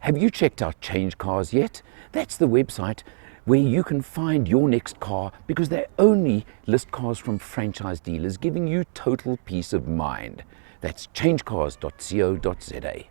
Have you checked out Change Cars yet? That's the website where you can find your next car, because they only list cars from franchise dealers, giving you total peace of mind. That's changecars.co.za.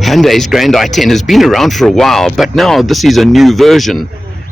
Hyundai's Grand i10 has been around for a while, but now this is a new version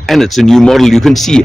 and it's a new model, you can see.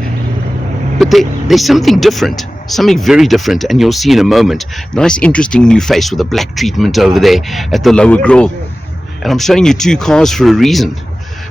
But there's something different, something very different, and you'll see in a moment. Nice interesting new face with a black treatment over there at the lower grille. And I'm showing you two cars for a reason,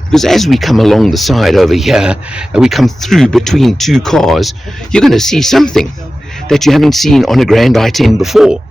because as we come along the side over here and we come through between two cars, you're going to see something that you haven't seen on a Grand i10 before.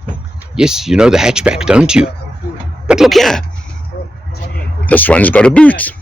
Yes, you know the hatchback, don't you? But look here, this one's got a boot,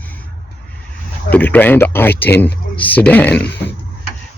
the Grand i10 sedan,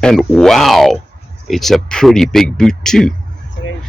and wow, it's a pretty big boot too. You're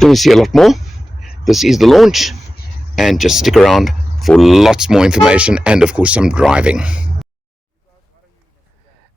going to see a lot more. This is the launch, and just stick around for lots more information and of course some driving.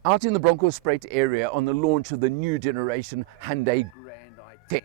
Out in the Bronkhorstspruit area on the launch of the new generation Hyundai Grand i10.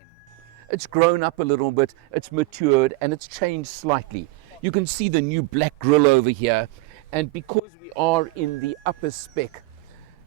It's grown up a little bit, it's matured, and it's changed slightly. You can see the new black grille over here, and because we are in the upper spec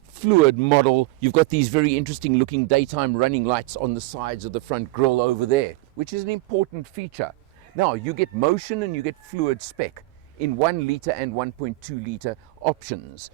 fluid model, you've got these very interesting looking daytime running lights on the sides of the front grille over there, which is an important feature. Now you get motion and you get fluid spec in 1 litre and 1.2 litre options.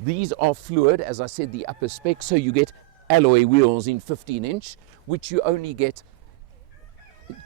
These are fluid, as I said, the upper spec, so you get alloy wheels in 15-inch, which you only get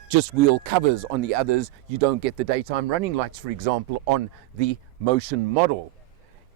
just wheel covers on the others. You don't get the daytime running lights, for example, on the motion model.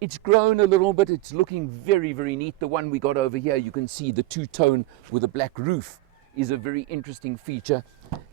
It's grown a little bit, it's looking very, very neat. The one we got over here, you can see the two-tone with a black roof is a very interesting feature.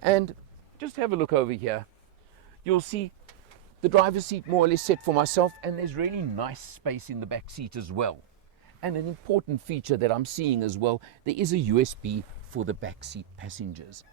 And just have a look over here. You'll see the driver's seat more or less set for myself, and there's really nice space in the back seat as well. And an important feature that I'm seeing as well, there is a USB for the back seat passengers.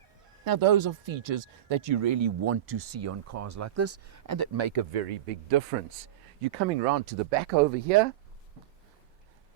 Now those are features that you really want to see on cars like this, and that make a very big difference. You're coming round to the back over here,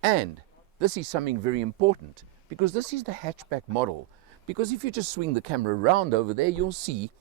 and this is something very important, because this is the hatchback model. Because if you just swing the camera around over there, you'll see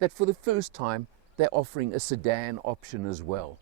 that for the first time they're offering a sedan option as well.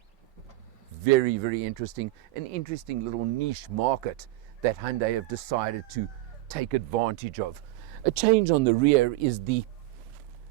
Very, very interesting, an interesting little niche market that Hyundai have decided to take advantage of. A change on the rear is the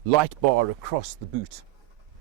light bar across the boot,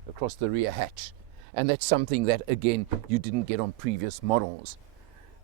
across the rear hatch. And that's something that, again, you didn't get on previous models.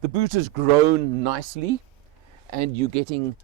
The boot has grown nicely, and you're getting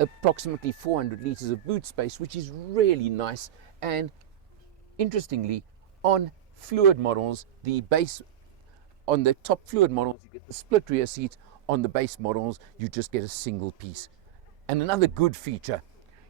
approximately 400 litres of boot space, which is really nice. And interestingly, on fluid models, on the top fluid models, you get the split rear seat. On the base models, you just get a single piece. And another good feature,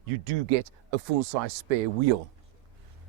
you do get a full-size spare wheel.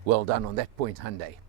Well done on that point, Hyundai.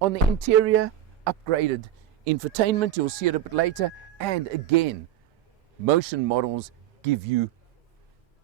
On the interior, upgraded infotainment, you'll see it a bit later, and again, motion models give you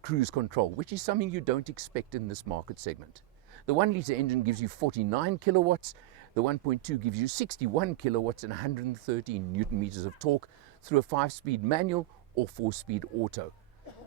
cruise control, which is something you don't expect in this market segment. The 1 litre engine gives you 49 kilowatts, the 1.2 gives you 61 kilowatts and 113 newton meters of torque through a 5-speed manual or 4-speed auto.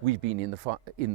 We've been in the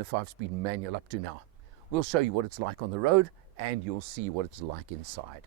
5-speed manual up to now. We'll show you what it's like on the road, and you'll see what it's like inside.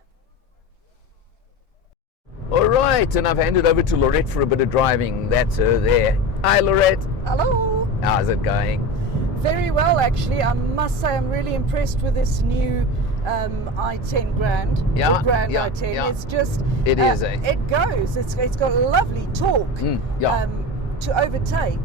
All right, and I've handed over to Lorette for a bit of driving. That's her there. Hi, Lorette. Hello. How's it going? Very well, actually. I must say I'm really impressed with this new i10 Grand. Yeah, Grand yeah, i10. yeah. It's just It is, eh? It goes. It's got lovely torque to overtake,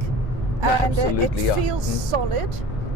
and it feels solid.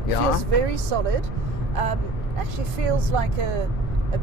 Yeah. Feels very solid. Actually, feels like a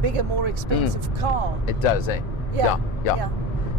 bigger, more expensive car. It does, eh? Yeah.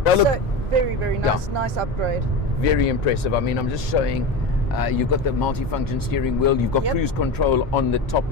Well, look, So very, very nice. Nice upgrade. very impressive. I mean, I'm just showing. You've got the multi-function steering wheel. You've got cruise control on the top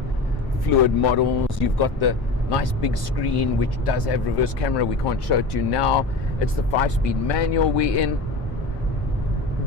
fluid models. You've got the nice big screen, which does have reverse camera. We can't show it to you now. It's the 5-speed manual we're in.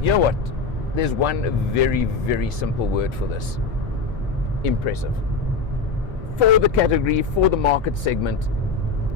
You know what? There's one very, very simple word for this. Impressive. For the category, for the market segment,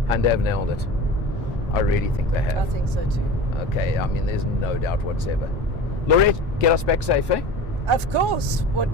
Hyundai have nailed it. I really think they have. I think so too. Okay, I mean, there's no doubt whatsoever. Lorette, get us back safe, eh? Of course. What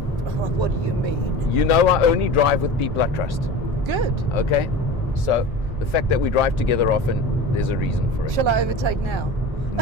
do you mean? You know I only drive with people I trust. Good. Okay? So the fact that we drive together often, there's a reason for it. Shall I overtake now?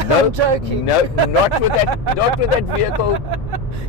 No, I'm joking. No, not with that vehicle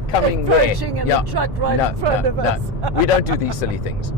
coming there. Approaching and the truck right in front of us. No, we don't do these silly things.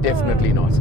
Definitely not.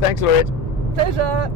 Thanks, Laurette. Pleasure.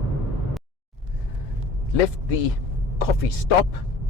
Left the coffee stop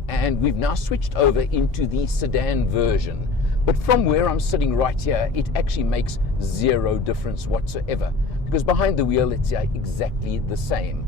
and we've now switched over into the sedan version. But from where I'm sitting right here, it actually makes zero difference whatsoever, because behind the wheel it's exactly the same.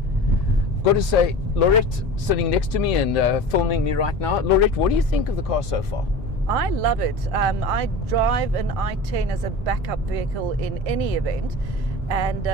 Got to say, Laurette sitting next to me and filming me right now. Laurette, what do you think of the car so far? I love it. I drive an i10 as a backup vehicle in any event, and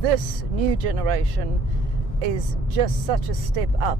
this new generation is just such a step up.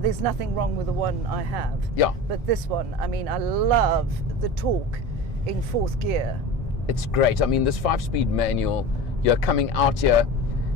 There's nothing wrong with the one I have. Yeah. But this one, I mean, I love the torque in fourth gear. It's great. I mean, this 5-speed manual, you're coming out here,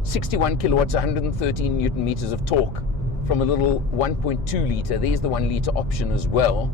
61 kilowatts, 113 Newton meters of torque from a little 1.2 litre. There's the 1 litre option as well.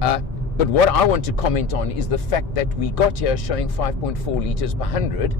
But what I want to comment on is the fact that we got here showing 5.4 litres per 100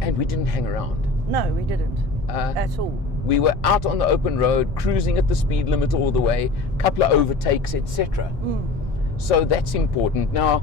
and we didn't hang around. No, we didn't at all. We were out on the open road, cruising at the speed limit all the way, couple of overtakes, etc. So that's important. Now,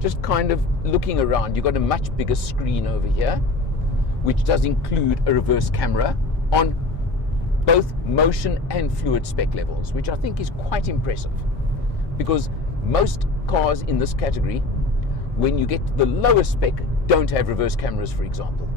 just kind of looking around, you've got a much bigger screen over here, which does include a reverse camera on both motion and fluid spec levels, which I think is quite impressive, because most cars in this category, when you get to the lower spec, don't have reverse cameras, for example.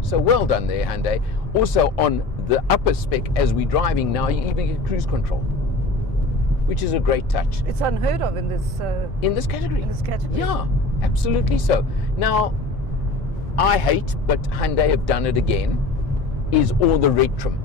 So well done there, Hyundai. Also on the upper spec, as we're driving now, you even get cruise control, which is a great touch. It's unheard of in this category. In this category. Yeah, absolutely so. Now, I hate, but Hyundai have done it again, is all the red trim.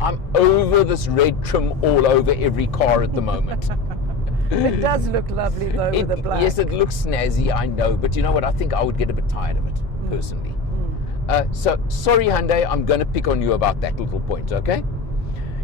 I'm over this red trim all over every car at the moment. It does look lovely though with the black. Yes, it looks snazzy, I know, but you know what? I think I would get a bit tired of it, personally. So, sorry Hyundai, I'm going to pick on you about that little point, okay?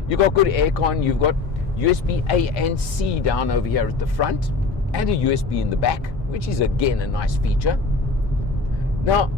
You've got good aircon, you've got USB A and C down over here at the front, and a USB in the back, which is again a nice feature. Now,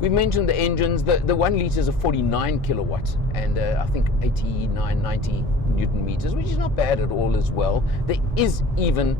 we've mentioned the engines. The 1 litre is a 49 kilowatt and I think 89, 90 Newton meters, which is not bad at all as well. There is even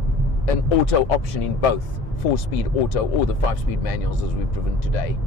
an auto option in both 4-speed auto or the 5-speed manuals as we've driven today.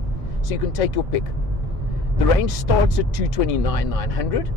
So you can take your pick. The range starts at 229,900.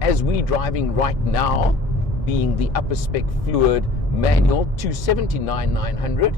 As we're driving right now, being the upper spec fluid manual, 279,900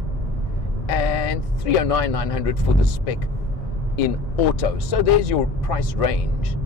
and 309,900 for the spec in auto. So there's your price range.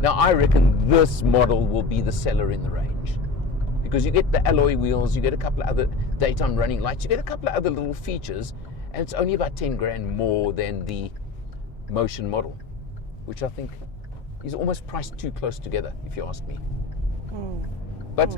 Now I reckon this model will be the seller in the range, because you get the alloy wheels, you get a couple of other daytime running lights, you get a couple of other little features, and it's only about 10 grand more than the motion model, which I think is almost priced too close together, if you ask me. But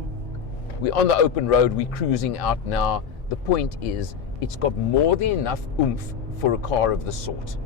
we're on the open road, we're cruising out now. The point is, it's got more than enough oomph for a car of the sort.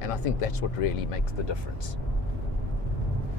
And I think that's what really makes the difference.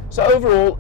So overall,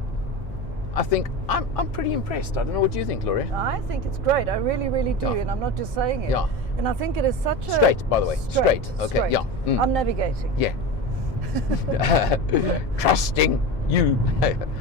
I think I'm pretty impressed. I don't know, what do you think, Laurette? I think it's great. I really, really do. Yeah. And I'm not just saying it. Yeah. And I think it is such a... Straight, by the way. Straight. Okay, straight. yeah. I'm navigating. Yeah. Trusting you.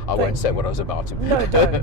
I won't say what I was about to. No, don't.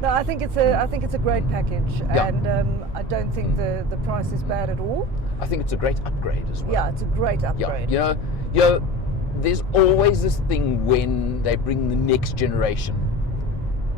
No, I think it's a great package, and I don't think the price is bad at all. I think it's a great upgrade as well. Yeah, it's a great upgrade. Yeah. You know, there's always this thing when they bring the next generation.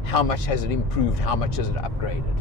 How much has it improved? How much has it upgraded?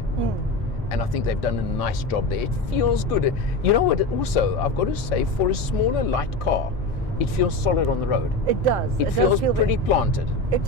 And I think they've done a nice job there. It feels good. You know what? Also, I've got to say, for a smaller light car, it feels solid on the road. It does. It feels feel pretty planted. It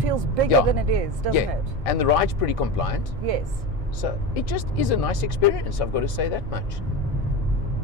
feels bigger than it is, doesn't it? And the ride's pretty compliant. Yes. So it just is a nice experience, I've got to say that much.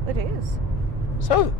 It is. So.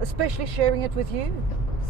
Especially sharing it with you.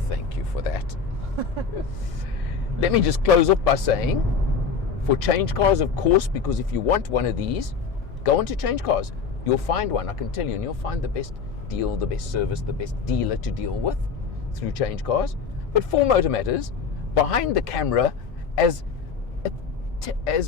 Thank you for that. Let me just close off by saying, for Change Cars, of course, because if you want one of these, go on to Change Cars. You'll find one, I can tell you, and you'll find the best deal, the best service, the best dealer to deal with through Change Cars. But for Motor Matters, behind the camera, as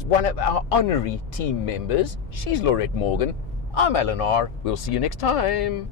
one of our honorary team members, she's Laurette Morgan. I'm Alan R. We'll see you next time.